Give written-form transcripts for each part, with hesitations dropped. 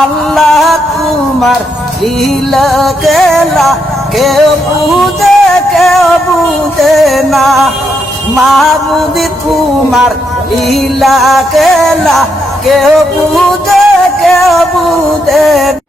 আল্লাহ তোমার লীলা খেলা কেউ বুঝে না মাহবুবি তোমার লীলা খেলা কেউ বুঝে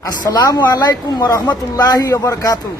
আসসালামু আলাইকুম ওয়া রাহমাতুল্লাহি ওয়া বারাকাতুহু।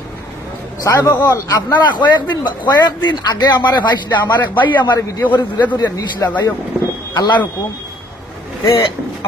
সাহেবগল আপনারা কয়েকদিন আগে আমারে ভাইছিল আমার এক ভাই আমার ভিডিও করে দূরে দূরে নিয়েছিল, যাই হোক আল্লাহর হুকুম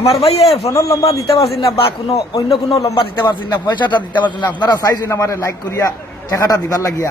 আমার ভাইয়ে ফোনের লম্বা দিতে পারছেন না বা কোনো অন্য কোনো লম্বা দিতে পারছেন না, পয়সাটা দিতে পারছেন না। আপনারা চাইছেন আমার লাইক করিয়া টাকাটা দিবার লাগিয়া,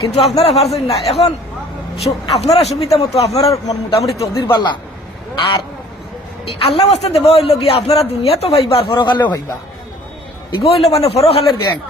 কিন্তু আপনারা পারছেন না। এখন আপনারা সুবিধা মতো আপনারা মোটামুটি তকদির পারলা আর আল্লাহ বাস্তে দেব হইল গিয়া আপনারা দুনিয়া তো ভাইবা আর ফরকালেও ভাইবা। এগো হইল মানে ফরকালের ব্যাংক,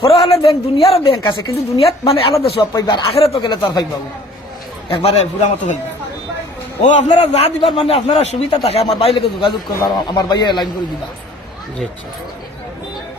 ফরকালের ব্যাংক দুনিয়ারও ব্যাংক আছে, কিন্তু দুনিয়াত মানে আলাদা সব পাইবা আর আখেরাতে গেলে তো আর পাইবা একবারে পুরা মতো ভাইবা। ও আপনারা যা দিবার মানে আপনারা সুবিধা থাকে আমার ভাই লেগে যোগাযোগ করবার, আমার ভাইয়ে লাইন করে দিবা।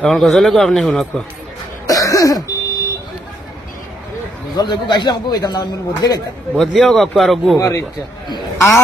এখন গজলে আপনি শুনক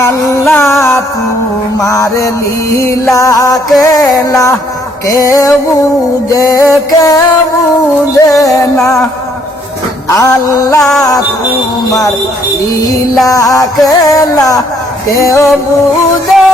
আল্লাহ তোমার লীলা খেলা কেউ বুঝে না আল্লাহ তোমার লীলা খেলা কেউ বুঝে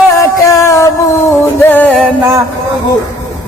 না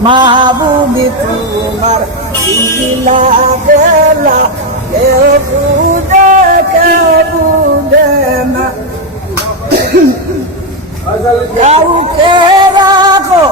মাহবুবি তোমার লীলা খেলা কেউ বুঝে না কাউকে রাখো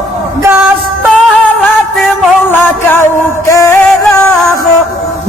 গাছতলাতে মৌলা কাউকে রাখো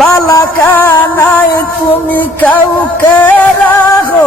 বালাকানাই তুমি কাউকে রাখো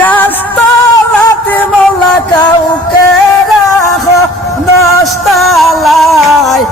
গাছতলাতে মৌলা কাউকে রাখো দশতলায়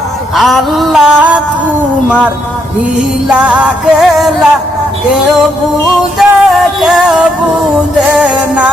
আল্লাহ তোমার লীলা খেলা কেউ বুঝে না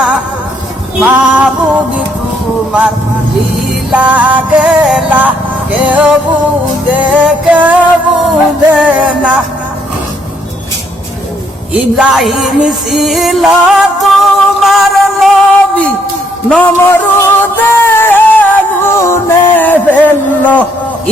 মাহবুবি তোমার লীলা খেলা কেউ বুঝে না ইব্রাহিম ছিল তোমার নবী নমরুদে আগুনে ফেলল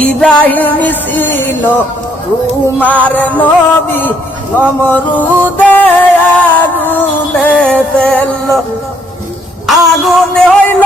ইব্রাহিম ছিল তোমার নবী নমরুদে আগুনে ফেলল আগুন হইল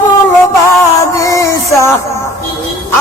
ফুল বাগিচা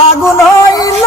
আগুন হইল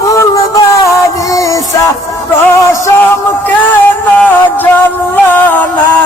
ফুল বাগিচা রসম কেন জ্বলল না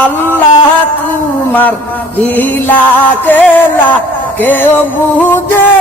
আল্লাহ তোমার লীলা খেলা কেউ বুঝে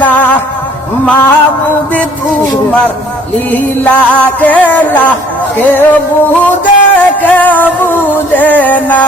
না মাহবুবি তোমার লীলা খেলা কেউ বুঝে না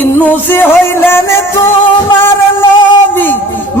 ইন্নুসি হইলেন তোমার নবী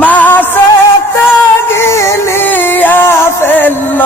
মাসেতে গিলিয়া ফেলল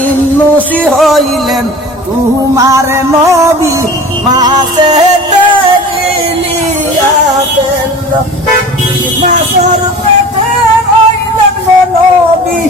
ইন্নুসি হইলেন তোমার নবী মাসেতে গিলিয়া ফেলল মাসর পেটে হইলেন নবী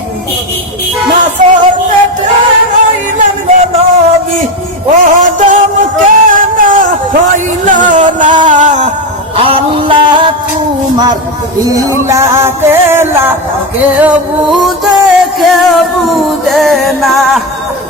মাসর পেটে হইলেন নবী ওদম কেন হইল না আল্লাহ তোমার লীলা খেলা কেউ বুঝে না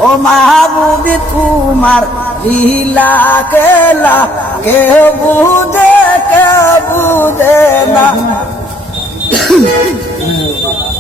ও মাহবুবি তোমার লীলা খেলা কেউ বুঝে না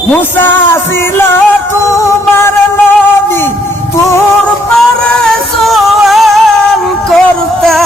মুসা ছিল তোমার নবী তোর পরে সওয়াল করতা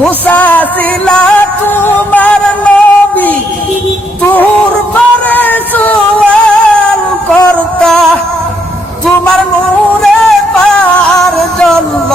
মুসা ছিল তোমার নবী তোর পরে সওয়াল করতা তোমার নূরে পাহাড় জ্বলল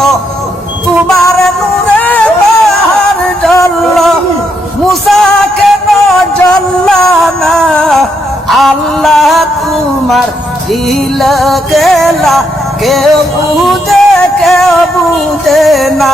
তোমার নূরে পাহাড় জ্বলল মুসা কেন জ্বলল না আল্লাহ তোমার লীলা খেলা কেউ বুঝে না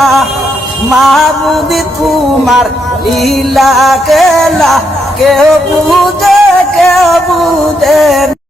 মাহবুবি তোমার লীলা খেলা কেউ বুঝে